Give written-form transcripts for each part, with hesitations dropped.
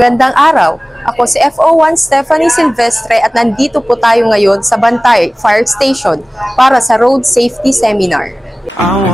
Magandang araw! Ako si FO1 Stephanie Silvestre at nandito po tayo ngayon sa Bantay Fire Station para sa Road Safety Seminar. Ang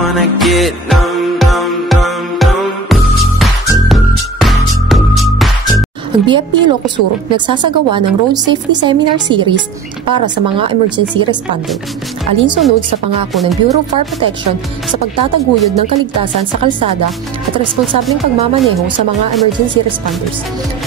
BFP Ilocos Sur nagsasagawa ng Road Safety Seminar Series para sa mga emergency responder. Alinsunod sa pangako ng Bureau of Fire Protection sa pagtataguyod ng kaligtasan sa kalsada at responsableng pagmamaneho sa mga emergency responders.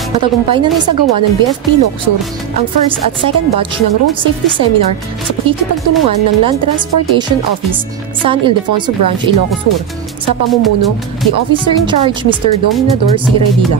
Matagumpay na naisagawa ng BFP Ilocos Sur ang first at second batch ng Road Safety Seminar sa pakikipagtulungan ng Land Transportation Office, San Ildefonso Branch, Ilocos Sur, sa pamumuno ni Officer in Charge Mr. Dominador C. Redila.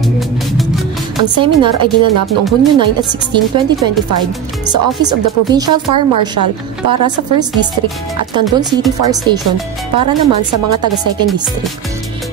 Ang seminar ay ginanap noong Hunyo 9 at 16, 2025 sa Office of the Provincial Fire Marshal para sa 1st District at Candon City Fire Station para naman sa mga taga 2nd District.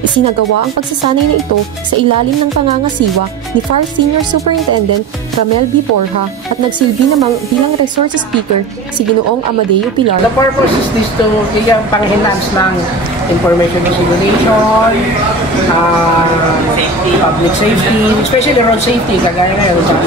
Isinagawa ang pagsasanay na ito sa ilalim ng pangangasiwa ni Fire Senior Superintendent Ramel B. Borja at nagsilbi namang bilang resource speaker si Ginoong Amadeo Pilar. The purpose is this to pang-enhance ng information dissemination, public safety, especially road safety, kagaya ngayon sa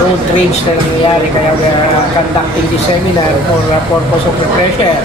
road rage na nangyayari, kaya we are conducting this seminar for purpose of refresher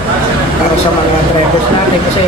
para sa mga drivers natin kasi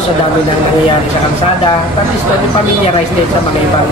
sa dami na nangyayari sa kalsada, at least familiarize din sa mga ibang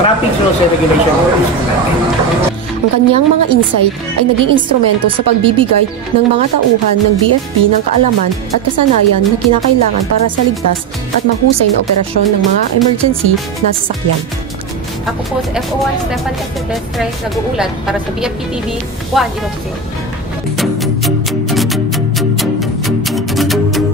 traffic rules and regulations natin. Ang kanyang mga insight ay naging instrumento sa pagbibigay ng mga tauhan ng BFP ng kaalaman at kasanayan na kinakailangan para sa ligtas at mahusay na operasyon ng mga emergency na sasakyan. Ako po sa FO1 Stephanie Silvestre, nag-uulat para sa BFP TV 1 Ilocos Sur.